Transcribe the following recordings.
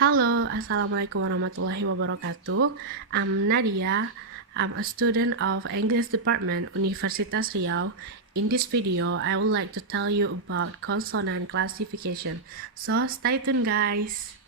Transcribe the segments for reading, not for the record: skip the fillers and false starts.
Halo, Assalamualaikum warahmatullahi wabarakatuh. I'm Nadia. I'm a student of English Department, Universitas Riau. In this video, I would like to tell you about consonant classification. So stay tuned, guys.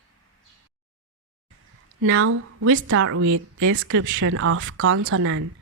Now, we start with description of consonant.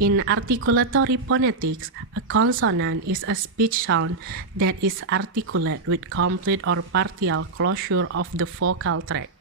In articulatory phonetics, a consonant is a speech sound that is articulate with complete or partial closure of the vocal tract.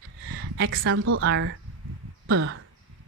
Examples are p,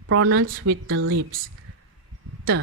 pronounced with the lips; t,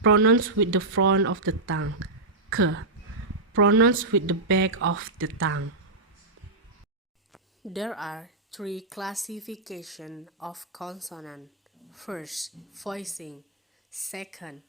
pronounced with the front of the tongue; k, pronounced with the back of the tongue. There are three classifications of consonant. First, voicing. Second,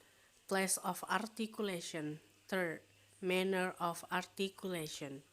place of articulation. Third, manner of articulation.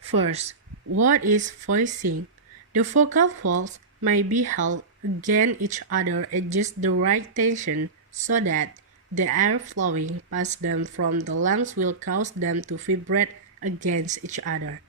First, what is voicing? The vocal folds may be held against each other at just the right tension so that the air flowing past them from the lungs will cause them to vibrate against each other.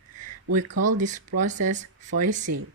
We call this process voicing.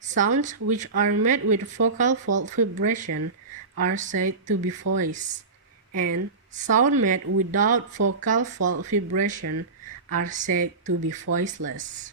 Sounds which are made with vocal fold vibration are said to be voiced, and sounds made without vocal fold vibration are said to be voiceless.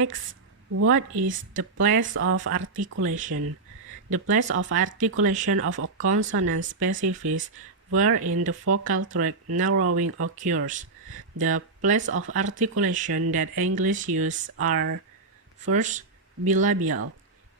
Next, what is the place of articulation? The place of articulation of a consonant specifies wherein the vocal tract narrowing occurs. The place of articulation that English use are: first, bilabial.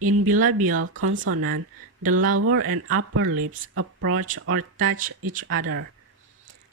In bilabial consonant, the lower and upper lips approach or touch each other.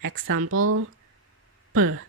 Example: p,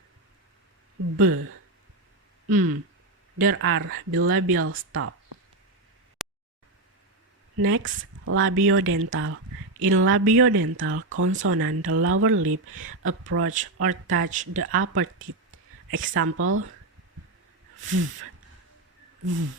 b, m. There are bilabial stops. Next, labiodental. In labiodental consonant, the lower lip approach or touch the upper teeth. Example: v, v,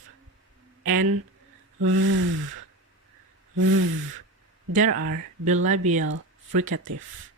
and v, v. There are bilabial fricative.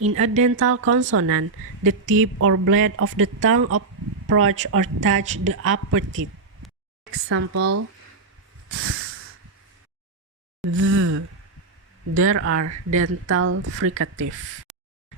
In a dental consonant, the tip or blade of the tongue approach or touch the upper teeth. Example: th. There are dental fricative.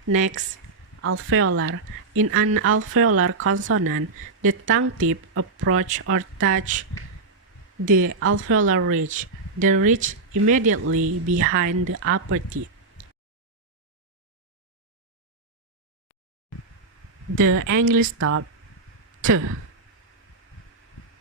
Next, alveolar. In an alveolar consonant, the tongue tip approach or touch the alveolar ridge, the ridge immediately behind the upper teeth. The English stop t,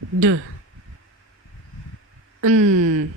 d, n.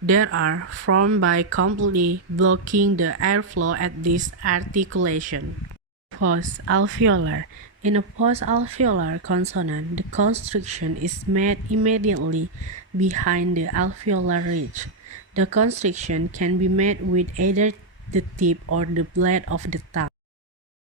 There are formed by completely blocking the airflow at this articulation. Post-alveolar. In a post-alveolar consonant, the constriction is made immediately behind the alveolar ridge. The constriction can be made with either the tip or the blade of the tongue.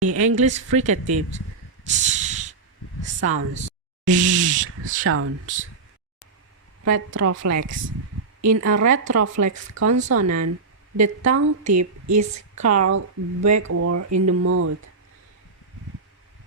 The English fricative sh sounds, sh sounds. Retroflex. In a retroflex consonant, the tongue tip is curled backward in the mouth.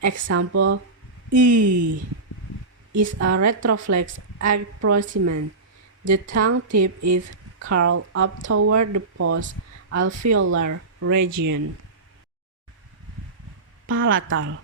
Example: e is a retroflex approximant. The tongue tip is curled up toward the post-alveolar region. Palatal.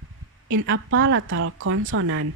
In a palatal consonant,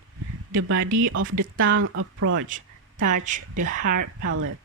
the body of the tongue approach, touch the hard palate.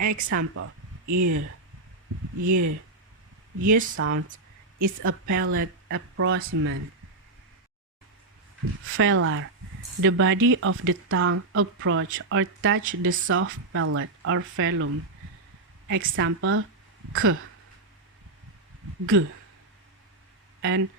Example: y. Y sound is a palate approximant. Velar. The body of the tongue approach or touch the soft palate or velum. Example: k, g, and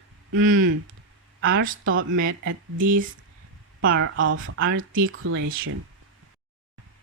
are stop made at this part of articulation.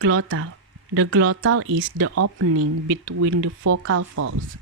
Glottal. The glottal is the opening between the vocal folds.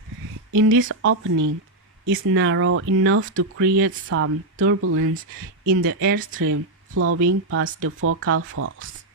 In this opening is narrow enough to create some turbulence in the airstream flowing past the vocal folds.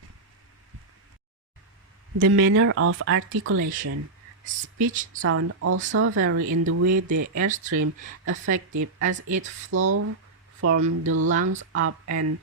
The manner of articulation. Speech sound also vary in the way the airstream effective as it flows from the lungs up and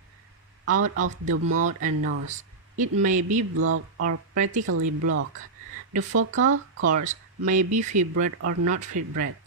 out of the mouth and nose. It may be blocked or practically blocked. The vocal cords may be vibrate or not vibrate.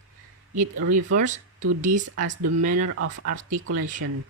It refers to this as the manner of articulation,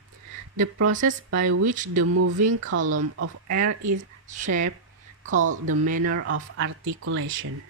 the process by which the moving column of air is shaped, called the manner of articulation.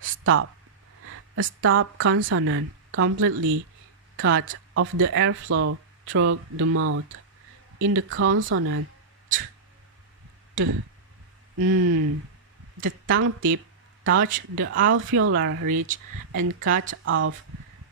Stop. A stop consonant completely cuts off the airflow through the mouth. In the consonant t, d, n, the tongue tip touches the alveolar ridge and cuts off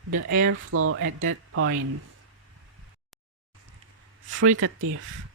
the airflow at that point. Fricative.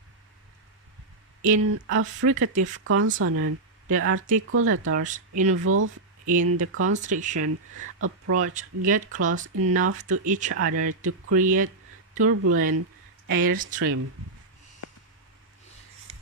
In a fricative consonant, the articulators involved in the constriction approach get close enough to each other to create turbulent airstream.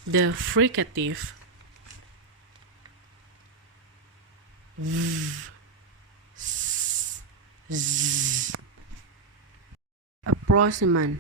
The fricative v, s, z. Approximant.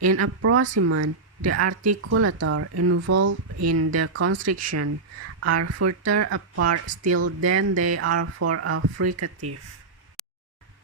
In approximant, the articulator involved in the constriction are further apart still than they are for a fricative.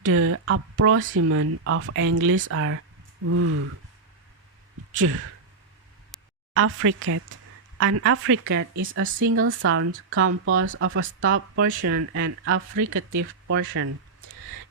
The approximant of English are w, j. Affricate. An affricate is a single sound composed of a stop portion and a fricative portion.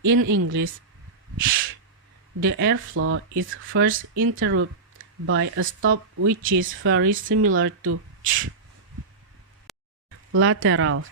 In English, sh, the airflow is first interrupted by a stop which is very similar to ch. Lateral.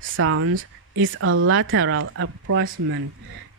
Sounds is a lateral approximant.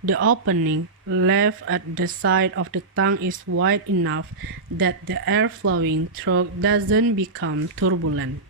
The opening left at the side of the tongue is wide enough that the air flowing through doesn't become turbulent.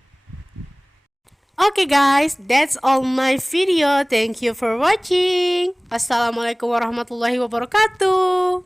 Okay guys, that's all my video. Thank you for watching. Assalamualaikum warahmatullahi wabarakatuh.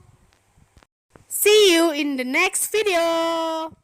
See you in the next video.